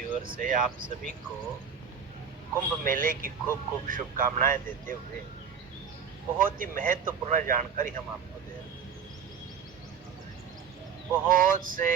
की ओर से आप सभी को कुंभ मेले की खूब खूब शुभकामनाएं देते हुए बहुत ही महत्वपूर्ण जानकारी हम आपको दे रहे हैं। बहुत से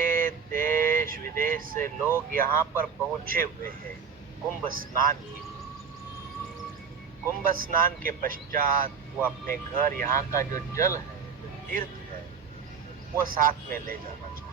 देश विदेश से लोग यहाँ पर पहुंचे हुए हैं कुंभ स्नान के लिए। कुंभ स्नान के पश्चात वो अपने घर यहाँ का जो जल है, जो तीर्थ है, वो साथ में ले जाना चाहते हैं।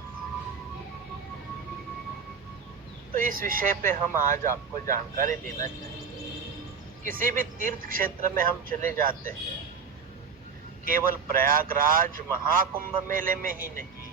तो इस विषय पे हम आज आपको जानकारी देना चाहेंगे। किसी भी तीर्थ क्षेत्र में हम चले जाते हैं, केवल प्रयागराज महाकुंभ मेले में ही नहीं,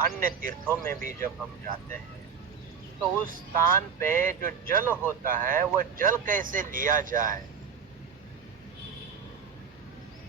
अन्य तीर्थों में भी जब हम जाते हैं तो उस स्थान पे जो जल होता है वो जल कैसे लिया जाए,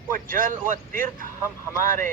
वो जल वो तीर्थ हम हमारे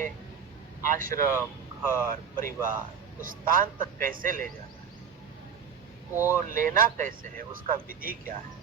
आश्रम घर परिवार उस स्थान तक कैसे ले जाना है, वो लेना कैसे है, उसका विधि क्या है।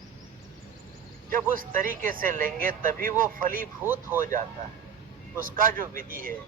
जब उस तरीके से लेंगे तभी वो फलीभूत हो जाता है। उसका जो विधि है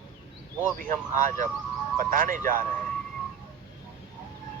वो भी हम आज अब बताने जा रहे हैं।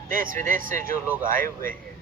देश विदेश से जो लोग आए हुए हैं,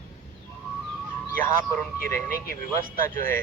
यहाँ पर उनकी रहने की व्यवस्था जो है,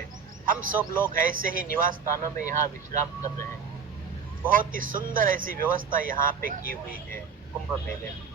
हम सब लोग ऐसे ही निवास स्थानों में यहाँ विश्राम कर रहे हैं। बहुत ही सुंदर ऐसी व्यवस्था यहाँ पे की हुई है कुंभ मेले में,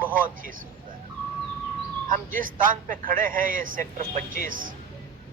बहुत ही सुंदर। हम जिस स्थान पे खड़े हैं ये सेक्टर 25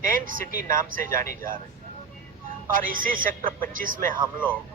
टेंट सिटी नाम से जानी जा रही है, और इसी सेक्टर 25 में हम लोग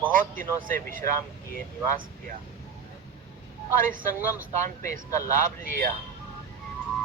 बहुत दिनों से विश्राम किए, निवास किया और इस संगम स्थान पे इसका लाभ लिया।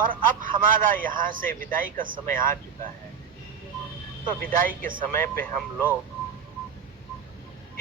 और अब हमारा यहाँ से विदाई का समय आ चुका है। तो विदाई के समय पे हम लोग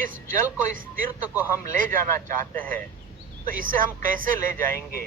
इस जल को, इस तीर्थ को हम ले जाना चाहते हैं। तो इसे हम कैसे ले जाएंगे,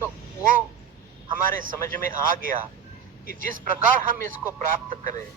तो वो हमारे समझ में आ गया कि जिस प्रकार हम इसको प्राप्त करें,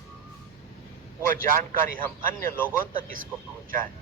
वो जानकारी हम अन्य लोगों तक इसको पहुंचाएं।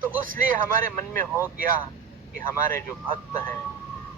तो इसलिए हमारे मन में हो गया कि हमारे जो भक्त हैं,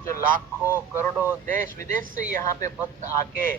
जो लाखों करोड़ों देश विदेश से यहाँ पे भक्त आके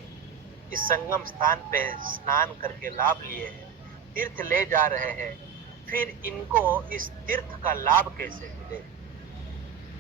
इस संगम स्थान पे स्नान करके लाभ लिए हैं, तीर्थ ले जा रहे हैं, फिर इनको इस तीर्थ का लाभ कैसे मिले,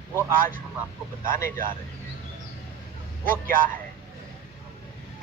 वो आज हम आपको बताने जा रहे हैं। वो क्या है,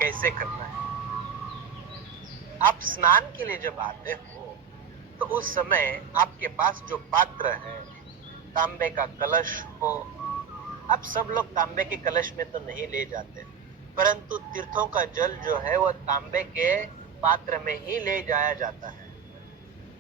कैसे करना है। आप स्नान के लिए जब आते हो तो उस समय आपके पास जो पात्र है, तांबे का कलश हो। अब सब लोग तांबे के कलश में तो नहीं ले जाते, परंतु तीर्थों का जल जो है वो तांबे के पात्र में ही ले जाया जाता है।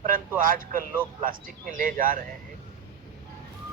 परंतु आजकल लोग प्लास्टिक में ले जा रहे हैं।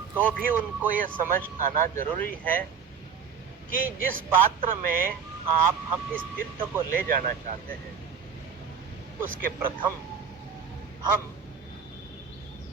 तो भी उनको ये समझ आना जरूरी है कि जिस पात्र में हम इस तीर्थ को ले जाना चाहते हैं, उसके प्रथम हम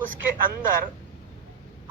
उसके अंदर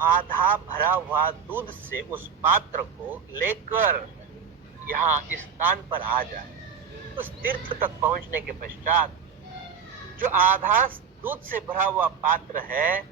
आधा भरा हुआ दूध से उस पात्र को लेकर यहाँ इस स्थान पर आ जाए। उस तीर्थ तक पहुंचने के पश्चात जो आधा दूध से भरा हुआ पात्र है,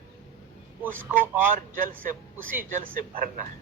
उसको और जल से, उसी जल से भरना है।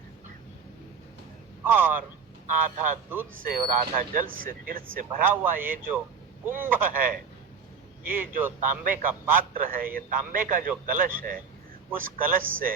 और आधा दूध से और आधा जल से तीर्थ से भरा हुआ ये जो कुंभ है, ये जो तांबे का पात्र है, ये तांबे का जो कलश है, उस कलश से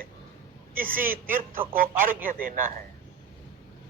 इसी तीर्थ को अर्घ्य देना है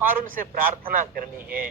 और उनसे प्रार्थना करनी है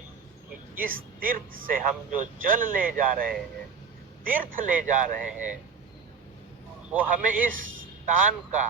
कि इस तीर्थ से हम जो जल ले जा रहे हैं, तीर्थ ले जा रहे हैं, वो हमें इस स्थान का,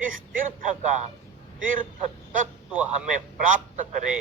इस तीर्थ का तीर्थ तत्व हमें प्राप्त करे।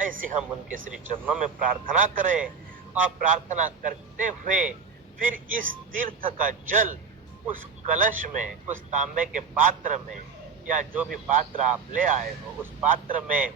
ऐसी हम उनके श्री चरणों में प्रार्थना करें और प्रार्थना करते हुए फिर इस तीर्थ का जल उस कलश में, उस तांबे के पात्र में, या जो भी पात्र आप ले आए हो, उस पात्र में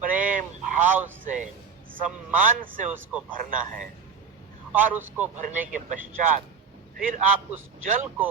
प्रेम भाव से, सम्मान से उसको भरना है। और उसको भरने के पश्चात फिर आप उस जल को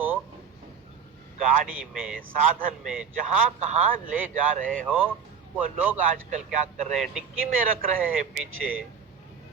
गाड़ी में, साधन में, जहां कहां ले जा रहे हो, वो लोग आजकल क्या कर रहे हैं, डिक्की में रख रहे हैं, पीछे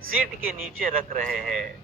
सीट के नीचे रख रहे हैं,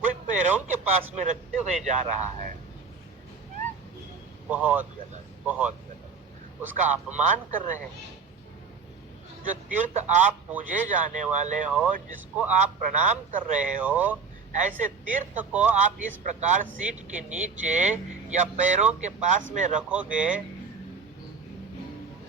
कोई पैरों के पास में रखते हुए जा रहा है। बहुत गलत, बहुत गलत। उसका अपमान कर रहे हैं। जो तीर्थ आप पूजे जाने वाले हो, जिसको आप प्रणाम कर रहे हो, ऐसे तीर्थ को आप इस प्रकार सीट के नीचे या पैरों के पास में रखोगे,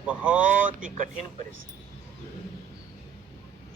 बहुत ही कठिन परिस्थिति।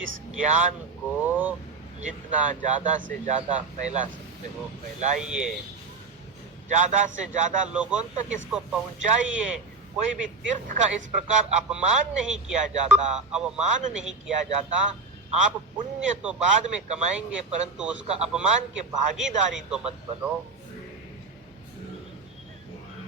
इस ज्ञान को जितना ज्यादा से ज्यादा फैला सकते हो फैलाइए, ज्यादा से ज्यादा लोगों तक इसको पहुंचाइए। कोई भी तीर्थ का इस प्रकार अपमान नहीं किया जाता, अवमान नहीं किया जाता। आप पुण्य तो बाद में कमाएंगे, परंतु उसका अपमान के भागीदारी तो मत बनो।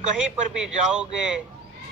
कहीं पर भी जाओगे,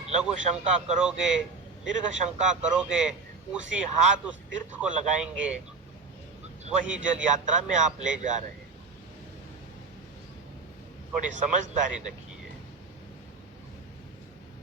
लघु शंका करोगे, दीर्घ शंका करोगे, उसी हाथ उस तीर्थ को लगाएंगे, वही जल यात्रा में आप ले जा रहे हैं। थोड़ी समझदारी रखिए।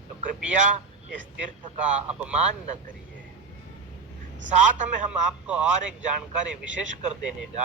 तो कृपया इस तीर्थ का अपमान न करिए। साथ में हम आपको और एक जानकारी विशेष कर देने जा